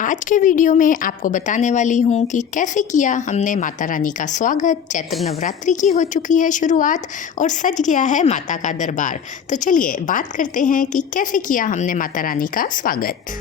आज के वीडियो में आपको बताने वाली हूँ कि कैसे किया हमने माता रानी का स्वागत। चैत्र नवरात्रि की हो चुकी है शुरुआत और सज गया है माता का दरबार। तो चलिए बात करते हैं कि कैसे किया हमने माता रानी का स्वागत।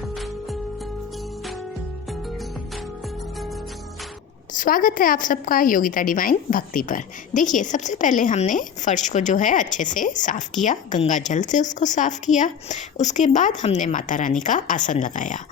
स्वागत है आप सबका योगिता डिवाइन भक्ति पर। देखिए, सबसे पहले हमने फर्श को जो है अच्छे से साफ़ किया, गंगा जल से उसको साफ़ किया। उसके बाद हमने माता रानी का आसन लगाया।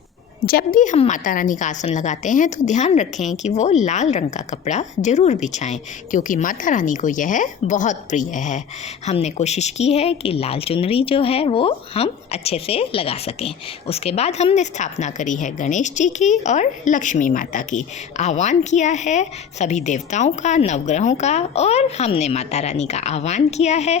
जब भी हम माता रानी का आसन लगाते हैं तो ध्यान रखें कि वो लाल रंग का कपड़ा ज़रूर बिछाएं, क्योंकि माता रानी को यह बहुत प्रिय है। हमने कोशिश की है कि लाल चुनरी जो है वो हम अच्छे से लगा सकें। उसके बाद हमने स्थापना करी है गणेश जी की और लक्ष्मी माता की। आह्वान किया है सभी देवताओं का, नवग्रहों का, और हमने माता रानी का आह्वान किया है।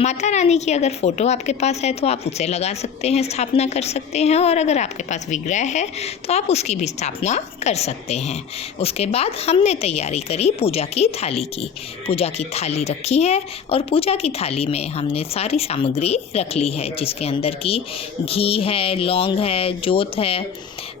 माता रानी की अगर फ़ोटो आपके पास है तो आप उसे लगा सकते हैं, स्थापना कर सकते हैं, और अगर आपके पास विग्रह है तो आप उसकी भी स्थापना कर सकते हैं। उसके बाद हमने तैयारी करी पूजा की थाली की। पूजा की थाली रखी है और पूजा की थाली में हमने सारी सामग्री रख ली है, जिसके अंदर की घी है, लौंग है, जोत है,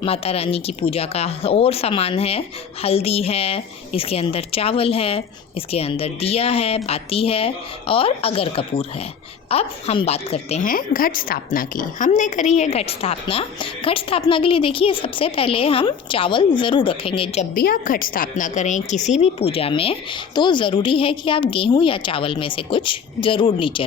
माता रानी की पूजा का और सामान है, हल्दी है, इसके अंदर चावल है, इसके अंदर दिया है, बाती है और अगर कपूर है। अब हम बात करते हैं घट स्थापना की। हमने करी है घट स्थापना। घट स्थापना के लिए देखिए, सबसे पहले हम चावल ज़रूर रखेंगे। जब भी आप घट स्थापना करें किसी भी पूजा में तो ज़रूरी है कि आप गेहूं या चावल में से कुछ ज़रूर नीचे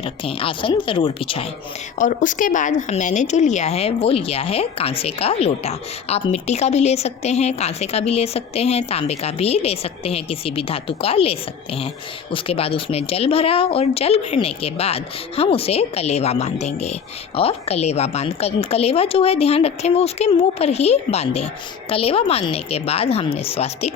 रखें, आसन ज़रूर बिछाएं। और उसके बाद मैंने जो लिया है वो लिया है कांसे का लोटा। आप मिट्टी का भी ले सकते हैं, कांसे का भी ले सकते हैं, तांबे का भी ले सकते हैं, किसी भी धातु का ले सकते हैं। उसके बाद उसमें जल भरा और जल भरने के बाद हम उसे कलेवा बांधेंगे। और कलेवा जो है ध्यान रखें वो उसके मुंह पर ही बांधें। कलेवा बांधने के बाद हमने स्वास्तिक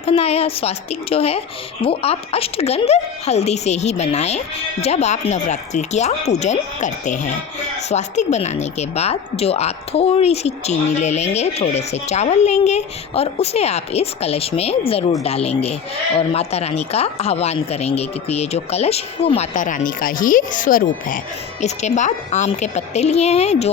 बनाया। स्वास्तिक जो है वो आप अष्टगंध हल्दी से ही बनाएं जब आप नवरात्रि का पूजन करते हैं। स्वास्तिक बनाने के बाद जो आप थोड़ी सी चीनी ले लेंगे, थोड़े से चावल लेंगे और उसे आप इस कलश में ज़रूर डालेंगे और माता रानी का आह्वान करेंगे, क्योंकि ये जो कलश है वो माता रानी का ही स्वरूप है। इसके बाद आम के पत्ते लिए हैं, जो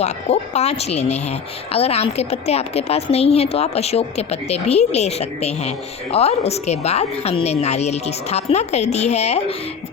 आपको 5 लेने हैं। अगर आम के पत्ते आपके पास नहीं हैं तो आप अशोक के पत्ते भी ले सकते हैं। और उसके बाद हमने नारियल की स्थापना कर दी है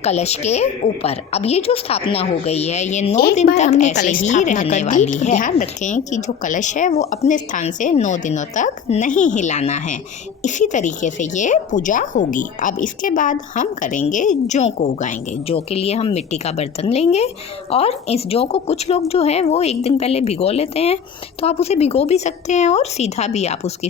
कलश के ऊपर। अब ये जो स्थापना हो गई है ये 9 दिन तक ऐसे ही रहने वाली है। ध्यान रखें कि जो कलश है वो अपने स्थान से 9 दिनों तक नहीं हिलाना है। इसी तरीके से ये पूजा होगी। अब इसके बाद हम करेंगे जौ को उगाएंगे। जौ के लिए हम मिट्टी का बर्तन लेंगे और इस जौ को कुछ लोग जो है वो एक दिन पहले भिगो लेते हैं, तो आप उसे भिगो भी सकते हैं और सीधा भी आप उसकी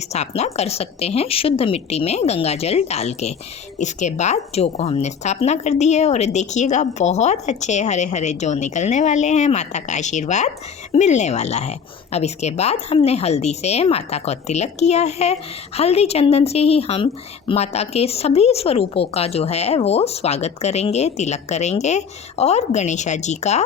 स्थापना कर सकते हैं शुद्ध मिट्टी में गंगा जल डाल के। इसके बाद जौ को हमने स्थापना कर दी है और देखिएगा बहुत अच्छे हरे हरे जौ निकलने वाले हैं, माता का आशीर्वाद मिलने वाला है। अब इसके बाद हमने हल्दी से माता को तिलक किया है। हल्दी चंदन से ही हम माता के सभी स्वरूपों का जो है वो स्वागत करेंगे, तिलक करेंगे, और गणेशा जी का,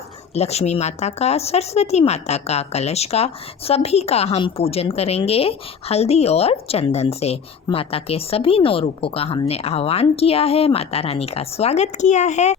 लक्ष्मी माता का, सरस्वती माता का, कलश का, सभी का हम पूजन करेंगे हल्दी और चंदन से। माता के सभी 9 रूपों का हमने आह्वान किया है, माता रानी का स्वागत किया है।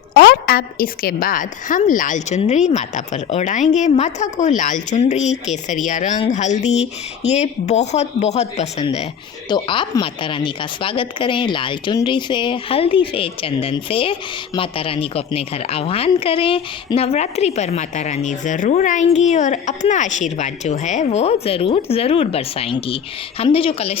और अब इसके बाद हम लाल चुनरी माता पर ओढ़ाएंगे। माता को लाल चुनरी, केसरिया रंग, हल्दी ये बहुत बहुत पसंद है, तो आप माता रानी का स्वागत करें लाल चुनरी से, हल्दी से, चंदन से। माता रानी को अपने घर आह्वान करें। नवरात्रि पर माता रानी ज़रूर आएंगी और अपना आशीर्वाद जो है वो ज़रूर बरसाएंगी। हमने जो कलश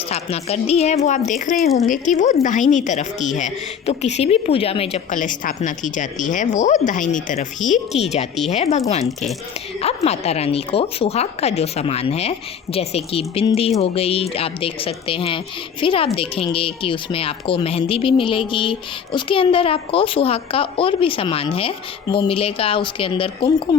स्थापना कर दी है वो आप देख रहे होंगे कि वो दाहिनी तरफ की है। तो किसी भी पूजा में जब कलश स्थापना की जाती है वो दाहिनी तरफ ही की जाती है भगवान के। अब माता रानी को सुहाग का जो सामान है, जैसे कि बिंदी हो गई, आप देख सकते हैं। फिर आप देखेंगे कि उसमें आपको मेहंदी भी मिलेगी। उसके अंदर आपको सुहाग का और भी सामान है वो मिलेगा। उसके अंदर कुमकुम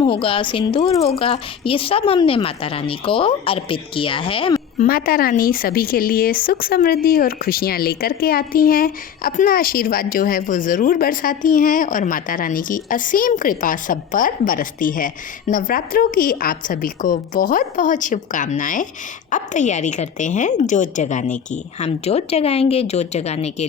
होगा, सिंदूर होगा। ये सब हमने माता रानी को अर्पित किया है। माता रानी सभी के लिए सुख समृद्धि और खुशियाँ लेकर के आती हैं। अपना आशीर्वाद जो है वो ज़रूर बरसाती हैं और माता रानी की असीम कृपा सब पर बरसती है। नवरात्रों की आप सभी को बहुत बहुत शुभकामनाएं। अब तैयारी करते हैं जोत जगाने की। हम जोत जगाएंगे। जोत जगाने के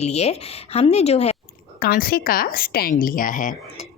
लिए हमने जो है कांसे का स्टैंड लिया है।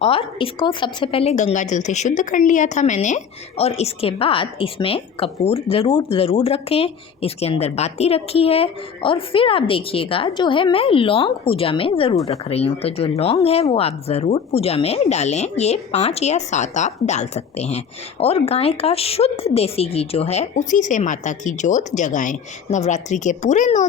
और इसको सबसे पहले गंगा जल से शुद्ध कर लिया था मैंने। और इसके बाद इसमें कपूर ज़रूर रखें, इसके अंदर बाती रखी है। और फिर आप देखिएगा जो है मैं लौंग पूजा में ज़रूर रख रही हूँ, तो जो लौंग है वो आप ज़रूर पूजा में डालें। ये 5 या 7 आप डाल सकते हैं। और गाय का शुद्ध देसी घी जो है उसी से माता की जोत जगाएं। नवरात्रि के पूरे 9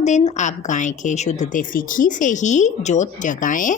दिन आप गाय के शुद्ध देसी घी से ही जोत जगाएं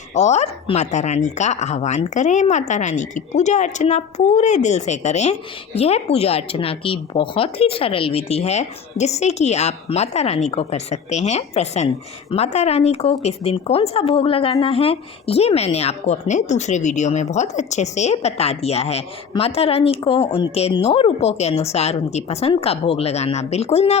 और माता रानी का आह्वान करें। माता रानी की पूजा अर्चना पूरे दिल से करें। यह पूजा अर्चना की बहुत ही सरल विधि है जिससे कि आप माता रानी को कर सकते हैं प्रसन्न। माता रानी को किस दिन कौन सा भोग लगाना है ये मैंने आपको अपने दूसरे वीडियो में बहुत अच्छे से बता दिया है। माता रानी को उनके 9 रूपों के अनुसार उनकी पसंद का भोग लगाना बिल्कुल ना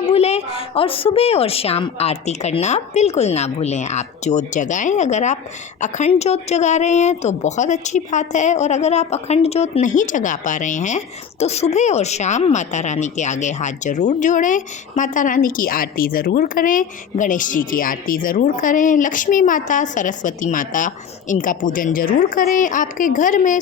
भूलें और सुबह और शाम आरती करना बिल्कुल ना भूलें। आप जोत जगाएं। अगर आप अखंड जोत जगा रहे हैं तो बहुत अच्छी बात है, और अगर आप अखंड जोत नहीं जगा पा रहे हैं तो सुबह और शाम माता रानी के आगे हाथ जरूर जोड़ें, माता रानी की आरती ज़रूर करें, गणेश जी की आरती ज़रूर करें, लक्ष्मी माता, सरस्वती माता, इनका पूजन ज़रूर करें। आपके घर में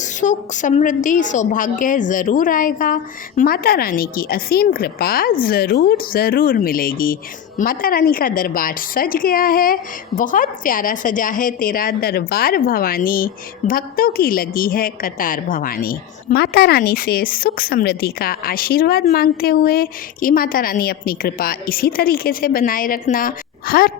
सुख, समृद्धि, सौभाग्य ज़रूर आएगा। माता रानी की असीम कृपा ज़रूर मिलेगी। माता रानी का दरबार सज गया है, बहुत प्यारा सजा है तेरा दरबार भवानी, भक्तों की लगी है कतार भवानी। माता रानी से सुख समृद्धि का आशीर्वाद मांगते हुए कि माता रानी अपनी कृपा इसी तरीके से बनाए रखना, हर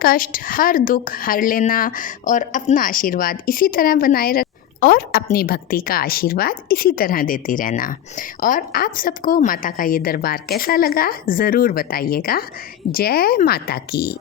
कष्ट, हर दुख हर लेना और अपना आशीर्वाद इसी तरह बनाए रख और अपनी भक्ति का आशीर्वाद इसी तरह देती रहना। और आप सबको माता का ये दरबार कैसा लगा ज़रूर बताइएगा। जय माता की।